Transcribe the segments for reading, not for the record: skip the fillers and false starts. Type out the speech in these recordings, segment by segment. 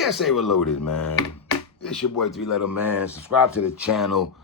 PSA Reloaded, man. It's your boy 3-Letter Man. Subscribe to the channel.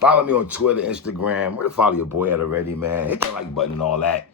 Follow me on Twitter, Instagram. Where to follow your boy at already, man. Hit the like button and all that.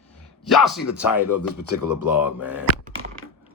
Y'all see the title of this particular blog, man.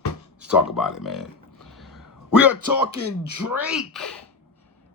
Let's talk about it, man. We are talking Drake,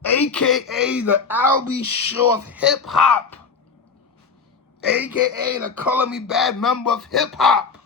a.k.a. the App PSAhiphop, a.k.a. the Color Me Bad member of hip-hop.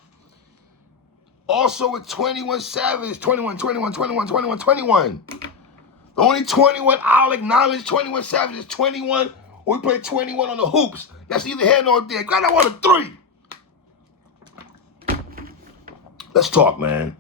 Also with 21 Savage, 21. The only 21 I'll acknowledge, 21 Savage is 21. We play 21 on the hoops. That's either here nor there. God, I want a 3. Let's talk, man.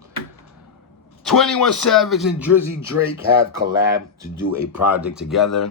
21 Savage and Drizzy Drake have collabed to do a project together.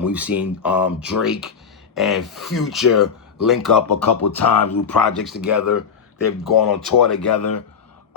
We've seen Drake and Future link up a couple times with projects together. They've gone on tour together.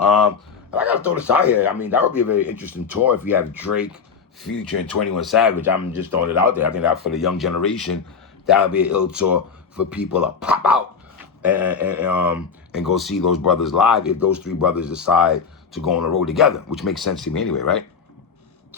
And I gotta throw this out here. I mean, that would be a very interesting tour if you have Drake, Future, and 21 Savage. I'm just throwing it out there. I think that for the young generation, that would be an ill tour for people to pop out and go see those brothers live if those three brothers decide to go on the road together, which makes sense to me anyway, right?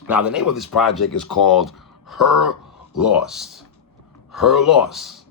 Now, the name of this project is called Her Loss. Her Loss.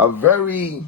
A very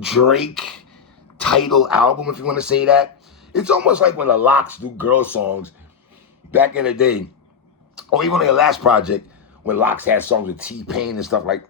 Drake title album, if you want to say that. It's almost like when the Locks do girl songs back in the day, or even on their last project, when Locks had songs with T-Pain and stuff like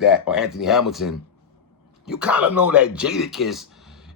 that, or Anthony Hamilton. You kind of know that Jadakiss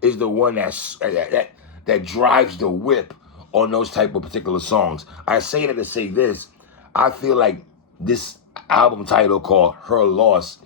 is the one that drives the whip on those type of particular songs. I say that to say this. I feel like this album title called Her Loss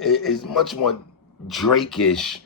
is much more Drake-ish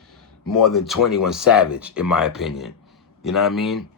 more than 21 Savage, in my opinion. You know what I mean?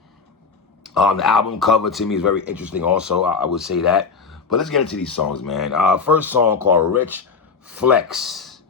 The album cover to me is very interesting also. I would say that. But let's get into these songs, man. First song called Rich Flex.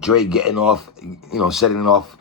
Drake getting off, setting off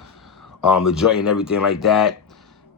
the joint and everything like that.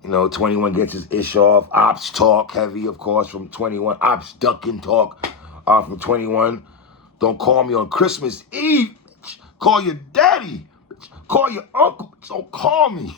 21 gets his ish off. Ops talk heavy, of course, from 21. Ops ducking talk from 21. Don't call me on Christmas Eve, bitch. Call your daddy, bitch. Call your uncle, bitch. Don't call me.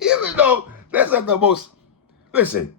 Even though that's not the most, listen,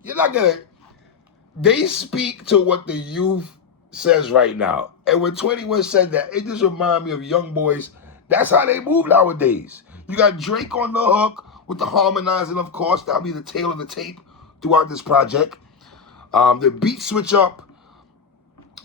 they speak to what the youth says right now. And when 21 said that, it just reminded me of young boys. That's how they move nowadays. You got Drake on the hook with the harmonizing, of course. That'll be the tail of the tape throughout this project. The beat switch up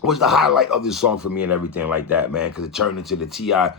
was the highlight of this song for me and everything like that, man, because it turned into the T.I.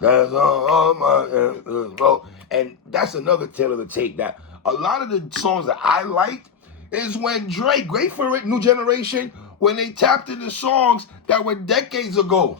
That's all my, and that's another tail of the tape. That a lot of the songs that I liked is when Drake, great for it, New Generation, when they tapped into songs that were decades ago.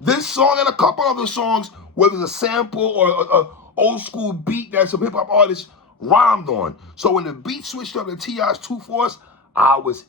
This song and a couple other songs, whether it's a sample or a old school beat that some hip hop artists rhymed on. So when the beat switched up to T.I.'s 2 Force, I was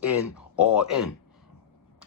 all in.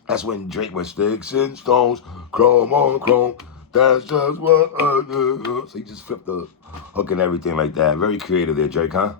That's when Drake went sticks and stones, chrome on chrome. That's just what I do. So he just flipped the hook and everything like that. Very creative there, Drake, huh?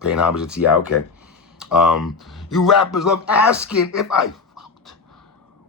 Paying homage to T.I., okay. You rappers love asking if I fucked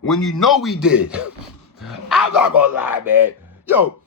when you know we did. I'm not gonna lie, man. Yo,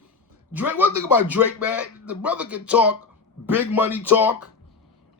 Drake, one thing about Drake, man, the brother can talk big money talk,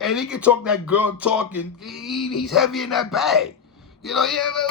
and he can talk that girl talk, and he's heavy in that bag. We're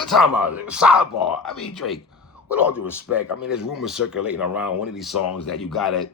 talking about it. Sidebar. I mean, Drake, with all due respect, I mean, there's rumors circulating around one of these songs that you got at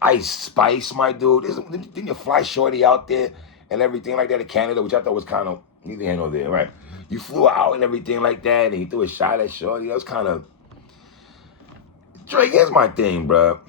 Ice Spice, my dude. Didn't you fly Shorty out there and everything like that in Canada, which I thought was kind of neither here nor there, right? You flew her out and everything like that, and he threw a shot at Shorty. That was kind of... Drake, here's my thing, bro.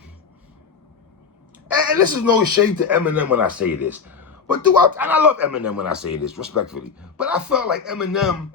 And this is no shade to Eminem when I say this. But throughout, and I love Eminem when I say this, respectfully. But I felt like Eminem,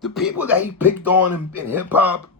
the people that he picked on in hip-hop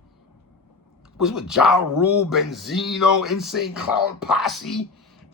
was with Ja Rule, Benzino, Insane Clown Posse,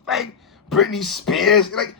like Britney Spears. Like,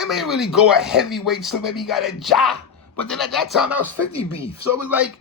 Em ain't really go at heavyweight, so maybe he got a Ja. But then at that time, that was 50 beef. So it was like,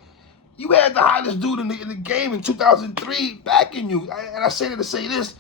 you had the hottest dude in the game in 2003 backing you. And I say that to say this.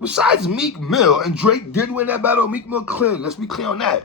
Besides Meek Mill, and Drake did win that battle, Meek Mill clearly, let's be clear on that.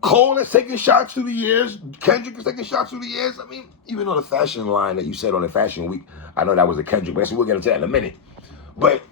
Cole is taking shots through the years. Kendrick is taking shots through the years. I mean, even though the fashion line that you said on the Fashion Week, I know that was a Kendrick, but we'll get into that in a minute. But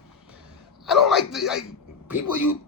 I don't like the people you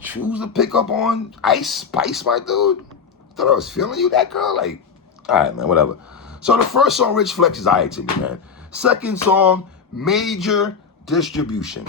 choose to pick up on. Ice Spice, my dude. Thought I was feeling you, that girl. Like, all right, man, whatever. So the first song, Rich Flex, is all right to me, man. Second song, Major Distribution.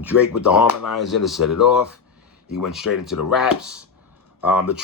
Drake with the harmonizer to set it off. He went straight into the raps. The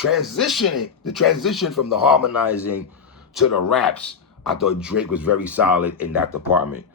transition from the harmonizing to the raps, I thought Drake was very solid in that department.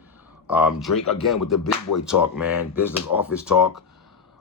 Drake, again, with the big boy talk, man. Business office talk.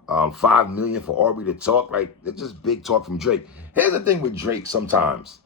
5 million for Aubrey to talk. Like, it's just big talk from Drake. Here's the thing with Drake sometimes.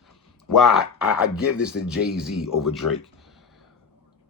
Why I give this to Jay-Z over Drake.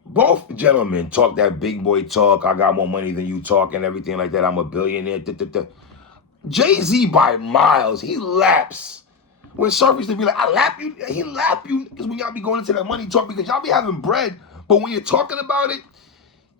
Both gentlemen talk that big boy talk. I got more money than you talk and everything like that. I'm a billionaire. Jay-Z by miles, he laps. When Surf used to be like, I lap you, he lap you. Because when y'all be going into that money talk, because y'all be having bread. But when you're talking about it,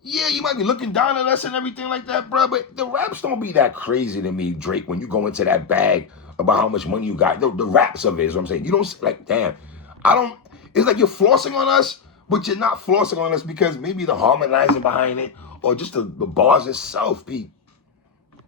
yeah, you might be looking down at us and everything like that, bro. But the raps don't be that crazy to me, Drake, when you go into that bag about how much money you got. The raps of it is what I'm saying. You don't, like, damn. It's like you're flossing on us, but you're not flossing on us because maybe the harmonizing behind it or just the bars itself be,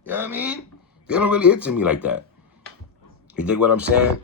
you know what I mean? They don't really hit to me like that. You dig what I'm saying?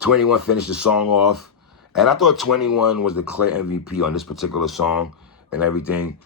21 finished the song off. And I thought 21 was the clear MVP on this particular song and everything.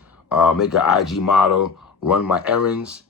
Make an IG model, run my errands.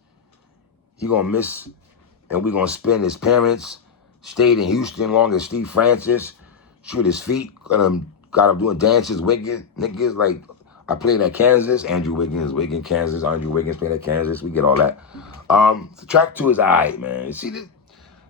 He gonna miss, and we gonna spend his parents. Stayed in Houston long as Steve Francis. Shoot his feet. Got him doing dances, Wiggins, niggas. Like, I played at Kansas. Andrew Wiggins, Kansas. Andrew Wiggins played at Kansas. We get all that. So track 2 is all right, man. See, the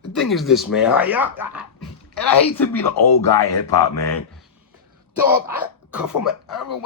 thing is this, man. And I hate to be the old guy in hip-hop, man. Dog, I come from an era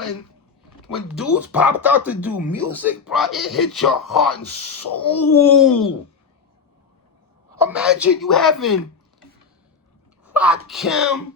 when dudes popped out to do music, bro, it hit your heart and soul. Imagine you having Rakim,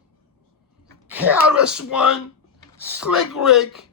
KRS-One, Slick Rick,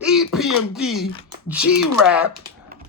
EPMD, G-Rap,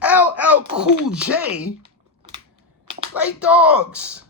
LL Cool J, like dogs.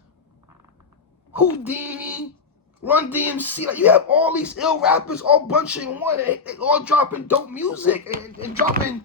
Houdini, Run DMC, like you have all these ill rappers all bunching in one, they all dropping dope music and dropping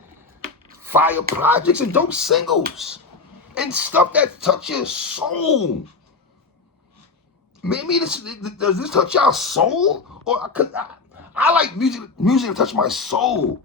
fire projects and dope singles and stuff that touch your soul. Maybe does this touch your soul? Or cause I like music to touch my soul.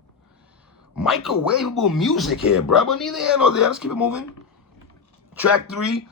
Microwavable music here, bro. But neither here nor there. Let's keep it moving. Track 3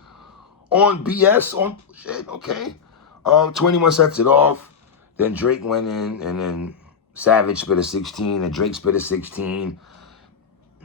on BS on shit. Okay. 21 sets it off. Then Drake went in, and then Savage spit a 16, and Drake spit a 16.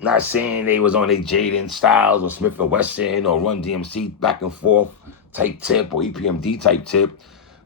Not saying they was on a Jaden Styles or Smith & Wesson or Run DMC back and forth type tip or EPMD type tip,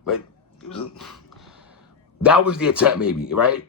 but that was the attempt, maybe, right?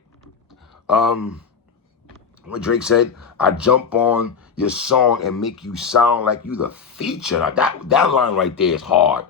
What Drake said, I jump on your song and make you sound like you the feature. Now that line right there is hard.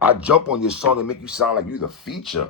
I jump on your song and make you sound like you the feature.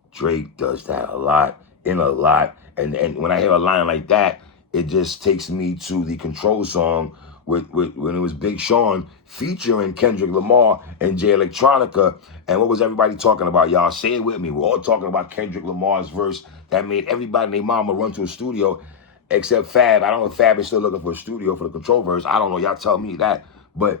Drake does that a lot, and when I hear a line like that, it just takes me to the Control song with when it was Big Sean featuring Kendrick Lamar and Jay Electronica. And what was everybody talking about? Y'all say it with me. We're all talking about Kendrick Lamar's verse that made everybody and their mama run to a studio, except Fab. I don't know if Fab is still looking for a studio for the Control verse. I don't know. Y'all tell me that. But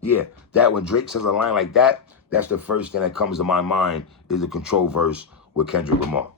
yeah, that when Drake says a line like that, that's the first thing that comes to my mind is the Control verse with Kendrick Lamar.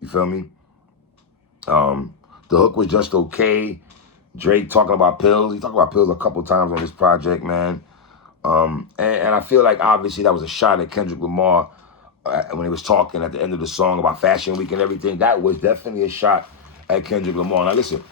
You feel me? The hook was just okay. Drake talking about pills. He talked about pills a couple times on this project, man. And I feel like obviously that was a shot at Kendrick Lamar when he was talking at the end of the song about Fashion Week and everything. That was definitely a shot at Kendrick Lamar. Now listen,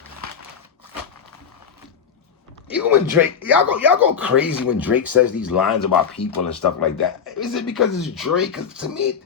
even when Drake, y'all go crazy when Drake says these lines about people and stuff like that. Is it because it's Drake? Because to me,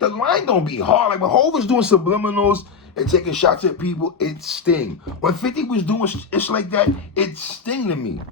the line don't be hard. Like when Hov was doing subliminals and taking shots at people, it sting. When 50 was doing shit like that, it sting to me.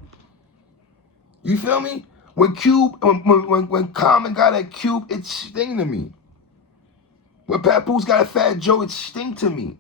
You feel me? When Common got at Cube, it sting to me. When Papoose got a Fat Joe, it sting to me.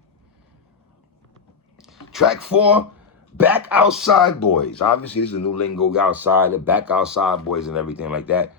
Track 4, Back Outside Boys. Obviously, this is a new lingo, outside, the Back Outside Boys and everything like that.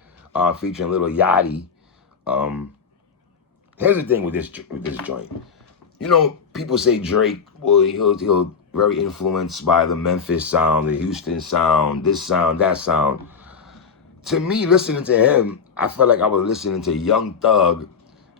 Featuring Lil Yachty. Here's the thing with this joint. You know, people say Drake, well, he'll very influenced by the Memphis sound, the Houston sound, this sound, that sound. To me, listening to him, I felt like I was listening to Young Thug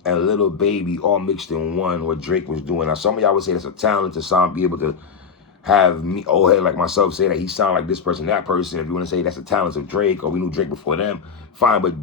and Little Baby all mixed in one, what Drake was doing. Now, some of y'all would say that's a talent to sound, be able to have me, old head like myself, say that he sound like this person, that person. If you want to say that's the talents of Drake, or we knew Drake before them, fine. But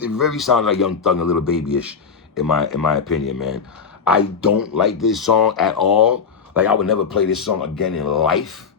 it really sounded like Young Thug and Little Baby-ish, in my opinion, man. I don't like this song at all. Like, I would never play this song again in life.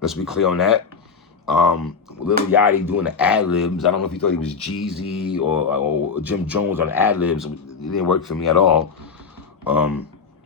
Let's be clear on that. Lil Yachty doing the ad-libs. I don't know if he thought he was Jeezy or Jim Jones on the ad-libs. It didn't work for me at all.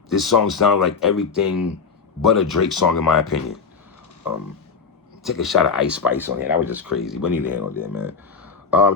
This song sounds like everything but a Drake song, in my opinion. Take a shot of Ice Spice on here. That was just crazy. But neither here nor there, man.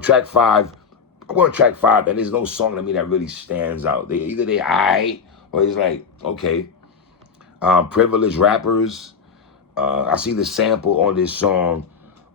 Track 5. I want track 5, and there's no song to me that really stands out. Either they aight, or it's like, okay. Privileged Rappers. I see the sample on this song.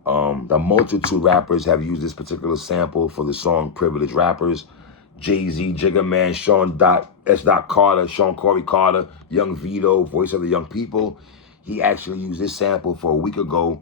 The multitude rappers have used this particular sample for the song Privileged Rappers. Jay-Z, Jigga Man, S. Carter, Sean Corey Carter, Young Vito, Voice of the Young People. He actually used this sample for a week ago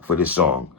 for this song.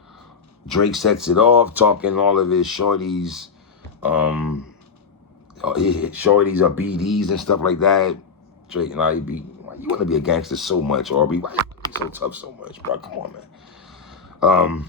Drake sets it off, talking all of his shorties, shorties are BDs and stuff like that. Drake and why you want to be a gangster so much, Aubrey? Why you be so tough so much, bro? Come on, man.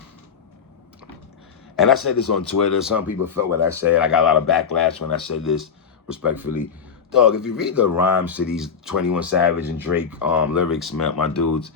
And I said this on Twitter. Some people felt what I said. I got a lot of backlash when I said this, respectfully. Dog, if you read the rhymes to these 21 Savage and Drake lyrics, man, my dudes,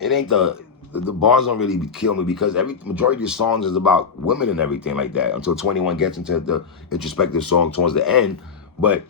it ain't the bars don't really kill me, because majority of the songs is about women and everything like that until 21 gets into the introspective song towards the end. But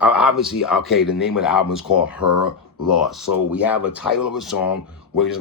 obviously, okay, the name of the album is called Her Loss. So we have a title of a song where we're just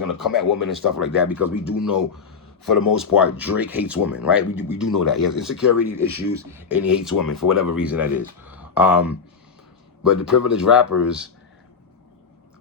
gonna come at women and stuff like that, because we do know, for the most part, Drake hates women, right? We do know that. He has insecurity issues and he hates women for whatever reason that is. But the Privileged Rappers,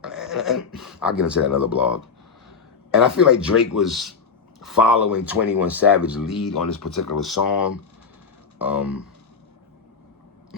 and I'll get into that another blog. And I feel like Drake was following 21 Savage lead on this particular song.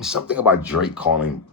Something about Drake calling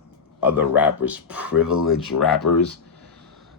other rappers privileged rappers.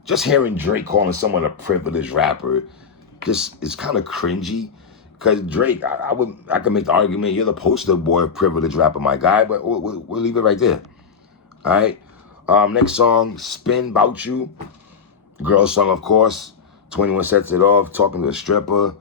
Just hearing Drake calling someone a privileged rapper just is kind of cringy. Because Drake, I could make the argument, you're the poster boy of privileged rapper, my guy, but we'll leave it right there. All right? Next song, Spin 'Bout You. Girl song, of course. 21 sets it off, talking to a stripper.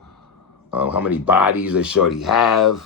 How many bodies does shorty have?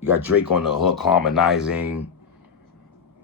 You got Drake on the hook harmonizing.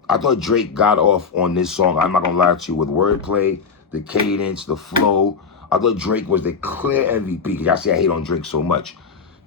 I thought Drake got off on this song, I'm not going to lie to you, with wordplay, the cadence, the flow. I thought Drake was the clear MVP. Because y'all see I hate on Drake so much.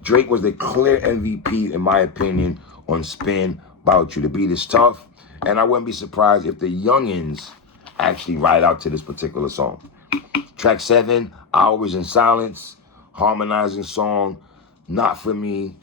Drake was the clear MVP, in my opinion, on Spin 'Bout You. The beat is tough. And I wouldn't be surprised if the youngins actually ride out to this particular song. Track 7, Hours in Silence, harmonizing song, not for me.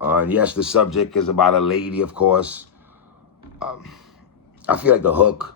Yes, the subject is about a lady, of course. I feel like the hook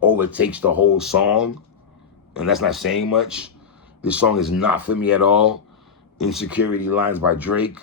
overtakes the whole song, and that's not saying much. This song is not for me at all. Insecurity Lines by Drake.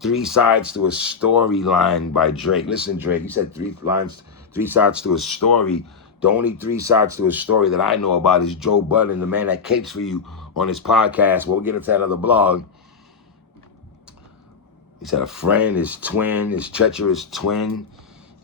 3 sides to a storyline by Drake. Listen, Drake, you said 3 sides to a story. The only 3 sides to a story that I know about is Joe Budden, the man that capes for you on his podcast. We'll get into that other blog. He said a friend, his twin, his treacherous twin.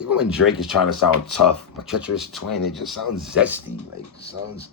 Even when Drake is trying to sound tough, my treacherous twin, it just sounds zesty. Like, it sounds,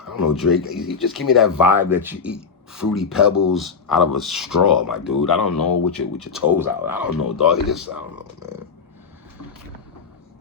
I don't know, Drake. You just give me that vibe that you eat Fruity Pebbles out of a straw, my dude. I don't know, with your toes out. I don't know, dog. I don't know, man.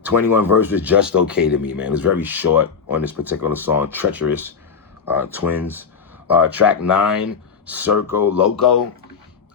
21 verse was just okay to me, man. It was very short on this particular song, Treacherous Twins. Track 9, Circo Loco.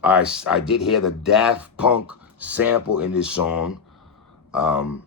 I did hear the Daft Punk sample in this song. Now,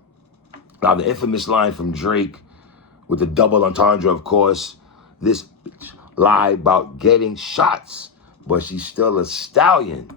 the infamous line from Drake with the double entendre, of course. This bitch lie about getting shots, but she's still a stallion.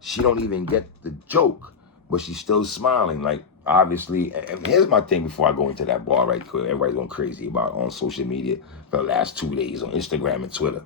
She don't even get the joke, but she's still smiling. Like, obviously, and here's my thing before I go into that bar right quick. Everybody's going crazy about on social media for the last 2 days on Instagram and Twitter.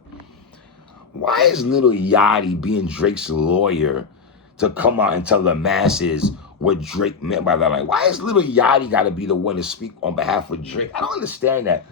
Why is Lil Yachty being Drake's lawyer to come out and tell the masses what Drake meant by that? Like, why is Lil Yachty got to be the one to speak on behalf of Drake? I don't understand that.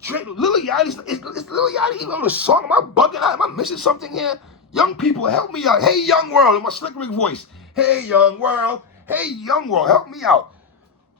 Drake, Lil Yachty, is Lil Yachty even on the song? Am I bugging out? Am I missing something here? Young people, help me out. Hey, Young World, in my Slick Rick voice. Hey, Young World. Hey, Young World, help me out.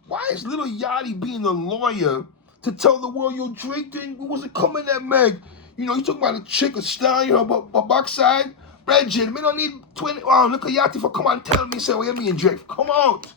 Why is Lil Yachty being the lawyer to tell the world, yo, Drake wasn't coming that Meg? You know, you talking about a chick, a stallion, but backside? Reggie, we don't need 20. Oh, look at Yachty for come on, tell me, say, well, me and Drake, come out.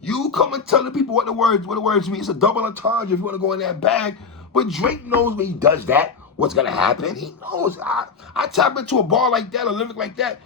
You come and tell the people what the words mean. It's a double entendre if you want to go in that bag. But Drake knows when he does that, what's going to happen. He knows. I tap into a bar like that, a lyric like that.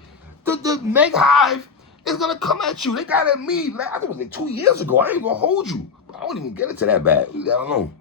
The Meg Hive is going to come at you. They got at me. I think it was like 2 years ago. I ain't going to hold you. I don't even get into that bad. I don't know.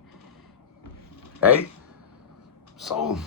Hey? So,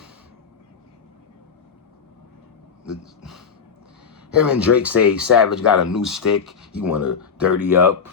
him and Drake say Savage got a new stick. He want to dirty up.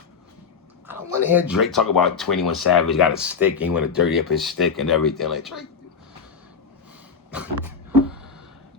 I don't want to hear Drake talk about 21 Savage got a stick and he want to dirty up his stick and everything. Like, Drake.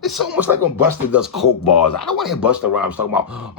It's almost like when Busta does coke bars. I don't want to hear Busta Rhymes talking about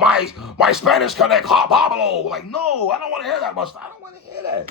my Spanish connect, Pablo. Like, no, I don't want to hear that, Busta. I don't want to hear that.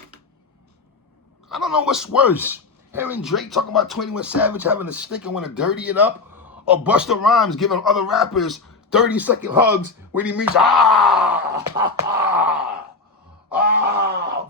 I don't know what's worse. Hearing Drake talking about 21 Savage having a stick and want to dirty it up, or Busta Rhymes giving other rappers 30-second hugs when he meets,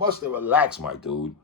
Busta, relax, my dude.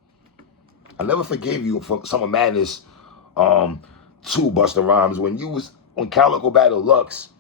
I never forgave you for Summer Madness 2, Busta Rhymes, when you was on Calico Battle Lux,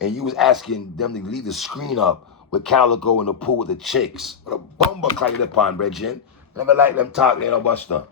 and you was asking them to leave the screen up with Calico in the pool with the chicks. What a bumper clay upon, Bridget. Never like them talk, you know, Busta.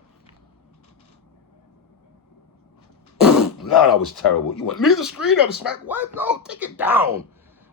No, that was terrible. You want leave the screen up, smack? What? No, take it down.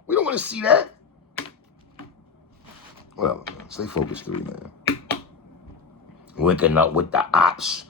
We don't want to see that. Well, stay focused, 3, man. Linking up with the ops.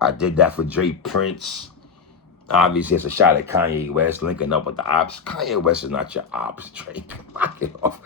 I did that for Drake Prince. Obviously, it's a shot at Kanye West, linking up with the ops. Kanye West is not your ops, Drake. Knock it off.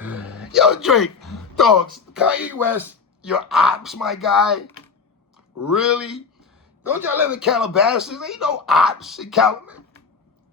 Yo, Drake, dogs, Kanye West, your ops, my guy. Really? Don't y'all live in Calabasas? Ain't no ops in Calabasas.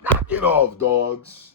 Knock it off, dogs.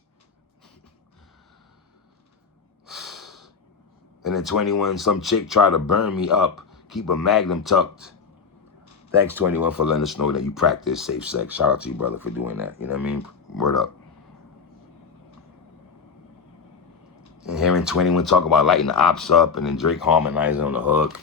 And then 21, some chick tried to burn me up. Keep a magnum tucked. Thanks, 21, for letting us know that you practice safe sex. Shout out to you, brother, for doing that. You know what I mean? Word up. And hearing 21 talk about lighting the ops up and then Drake harmonizing on the hook.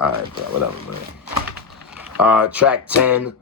All right, bro, whatever, man. Track 10,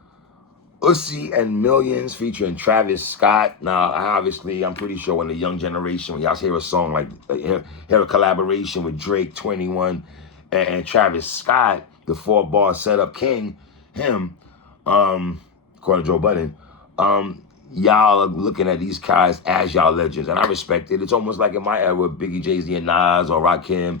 Uzi and Millions featuring Travis Scott. Now, obviously, I'm pretty sure when the young generation, when y'all hear a song like, hear a collaboration with Drake, 21, and Travis Scott, the 4-bar setup king, him, according to Joe Budden, y'all are looking at these guys as y'all legends, and I respect it. It's almost like in my era with Biggie, Jay-Z, and Nas, or Rakim,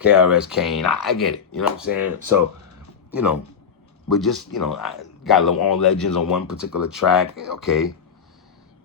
KRS, Kane. I get it, you know what I'm saying? So, you know, but just, you know, I got all legends on one particular track. Okay.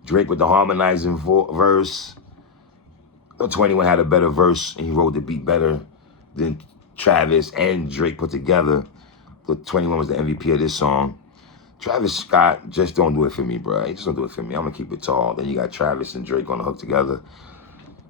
Drake with the harmonizing verse. 21 had a better verse, and he wrote the beat better than Travis and Drake put together. But 21 was the MVP of this song. Travis Scott just don't do it for me, bro. He just don't do it for me. I'm going to keep it tall. Then you got Travis and Drake on the hook together.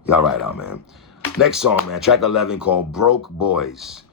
Y'all right out, man. Next song, man. Track 11 called Broke Boys.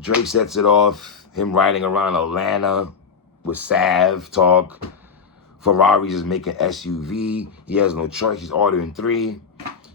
Drake sets it off. Him riding around Atlanta with Sav talk. Ferraris is making SUV. He has no choice. He's ordering 3.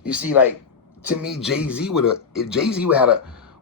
You see, like, to me, Jay-Z would have, if Jay-Z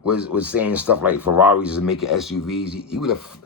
was saying stuff like Ferraris is making SUVs, he would have,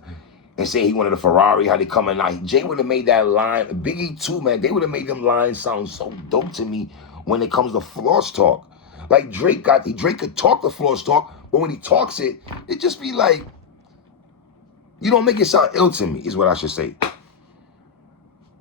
and say he wanted a Ferrari, how they coming out. Jay would have made that line. Biggie too, man. They would have made them lines sound so dope to me when it comes to floss talk. Like Drake could talk the floss talk, but when he talks it just be like, you don't make it sound ill to me, is what I should say.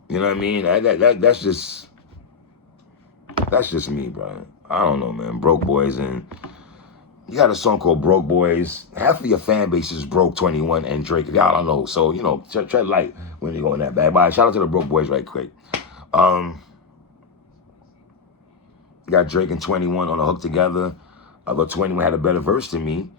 You know what I mean? That's just me, bro. I don't know, man. Broke Boys, and you got a song called Broke Boys. Half of your fan base is Broke 21 and Drake. If y'all don't know, so, you know, tread light when you go in that bad. But shout out to the Broke Boys right quick. You got Drake and 21 on the hook together. Although 21 had a better verse than me.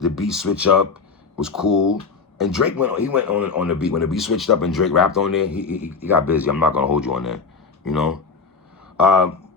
The beat switch up was cool. And Drake went on the beat. When the beat switched up and Drake rapped on there, he got busy. I'm not going to hold you on that, you know?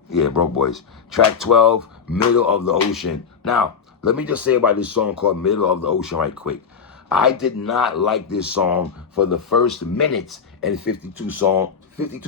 Yeah, Broke Boys. Track 12, Middle of the Ocean. Now, let me just say about this song called Middle of the Ocean right quick. I did not like this song for the first minute and 52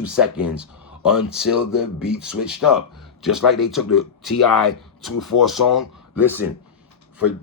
seconds until the beat switched up. Just like they took the T.I. 2-4 song. Listen, for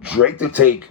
Drake to take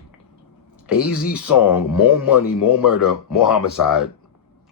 AZ song, More Money, More Murder, More Homicide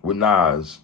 with Nas,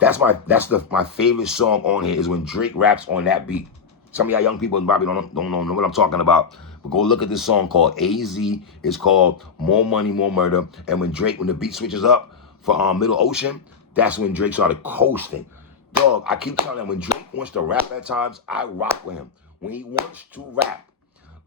that's my favorite song on here is when Drake raps on that beat. Some of y'all young people probably don't know what I'm talking about. But go look at this song called AZ. It's called More Money, More Murder. And when the beat switches up for Middle Ocean, that's when Drake started coasting. Dog, I keep telling him, when Drake wants to rap at times, I rock with him. When he wants to rap,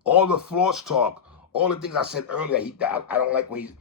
all the floss talk, all the things I said earlier, I don't like when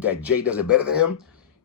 that Jay does it better than him.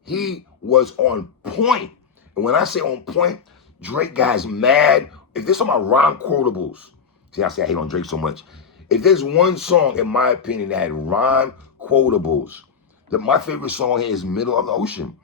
He was on point. And when I say on point, Drake guy's mad. If there's some of my rhyme quotables, see, I say I hate on Drake so much. If there's one song, in my opinion, that had rhyme quotables, my favorite song here is Middle of the Ocean.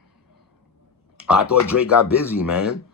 I thought Drake got busy, man.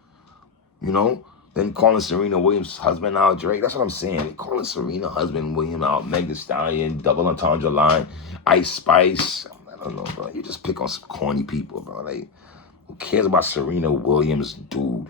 You know? Then calling Serena Williams' husband out, Drake. That's what I'm saying. They calling Serena husband Williams out, Meg Thee Stallion, double entendre line, Ice Spice. I don't know, bro. You just pick on some corny people, bro. Like, who cares about Serena Williams, dude?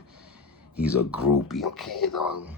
He's a groupie. Okay, dog.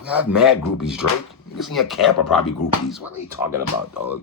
You have mad groupies, Drake. Niggas in your camp are probably groupies. What are you talking about, dog?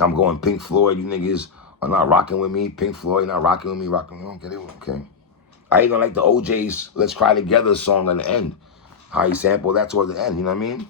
I'm going Pink Floyd. You niggas are not rocking with me. Pink Floyd not rocking with me. Okay. I even like the OJ's Let's Cry Together song at the end. How he sampled that toward the end, you know what I mean?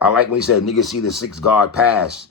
I like when he said, niggas see the 6 guard pass.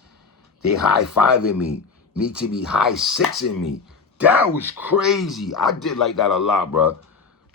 They high-fiving me. Need to be high-sixing me. That was crazy. I did like that a lot, bro.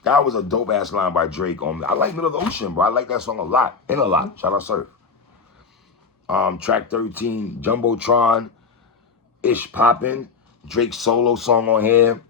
That was a dope-ass line by Drake. I like Middle of the Ocean, bro. I like that song a lot. Shout out Surf. Track 13, Jumbotron, Ish Poppin'. Drake's solo song on here.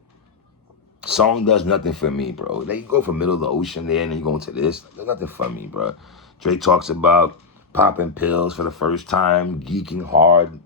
Song does nothing for me, bro. Then you go from Middle of the Ocean there, and then you go into this. There's nothing for me, bro. Drake talks about popping pills for the first time, geeking hard,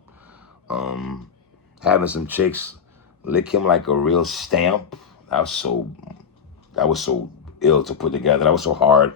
having some chicks lick him like a real stamp. That was so ill to put together. That was so hard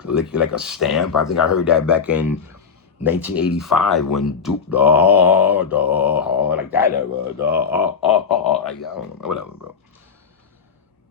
to lick you like a stamp. I think I heard that back in 1985 when Duke like that, like, I don't know, whatever, bro.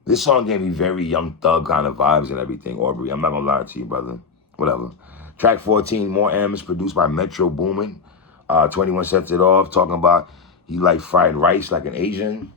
This song gave me very Young Thug kind of vibes and everything, Aubrey. I'm not gonna lie to you, brother. Whatever. Track 14, More M's, produced by Metro Boomin. 21 sets it off, talking about he like fried rice like an Asian.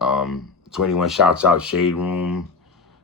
21 shouts out Shade Room.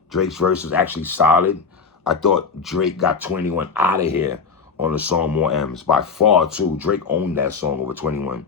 Drake's verse was actually solid. I thought Drake got 21 out of here on the song More M's. By far, too. Drake owned that song over 21.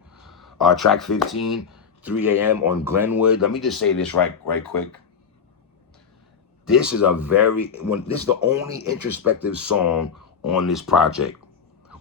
Track 15, 3 a.m. on Glenwood. Let me just say this right quick. This is the only introspective song on this project.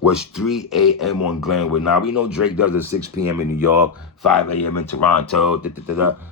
Was 3 a.m. on Glenwood. Now, we know Drake does it 6 p.m. in New York, 5 a.m. in Toronto,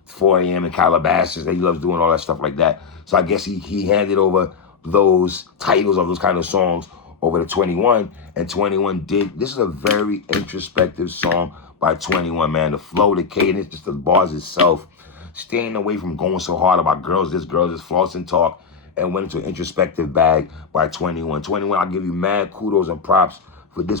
4 a.m. in Calabasas. He loves doing all that stuff like that. So I guess he handed over those titles of those kind of songs over to 21. And 21 did. This is a very introspective song by 21, man. The flow, the cadence, just the bars itself. Staying away from going so hard about girls, this floss and talk, and went into an introspective bag by 21. 21, I'll give you mad kudos and props for this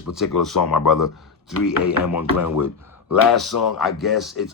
particular song, my brother. 3 a.m. on Glenwood. Last song, I guess I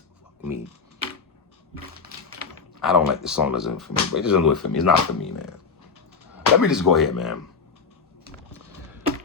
don't like the song, doesn't for me, but it doesn't do it for me. It's not for me, man. Let me just go ahead, man.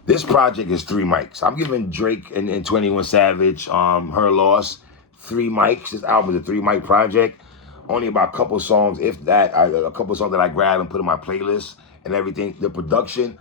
This project is 3 mics. I'm giving Drake and 21 Savage, Her Loss, 3 mics. This album is a 3 mic project. Only about a couple songs, if that, a couple songs that I grab and put in my playlist and everything. The production,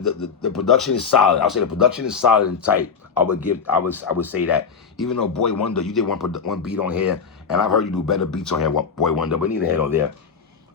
the production is solid. I'll say the production is solid and tight. I would say that. Even though Boy Wonder, you did one beat on here, and I've heard you do better beats on here, Boy Wonder, but neither here nor there.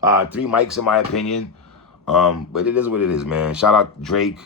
3 mics in my opinion, but it is what it is, man. Shout out Drake,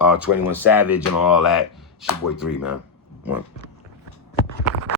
21 Savage, and all that. It's your boy 3, man. 1.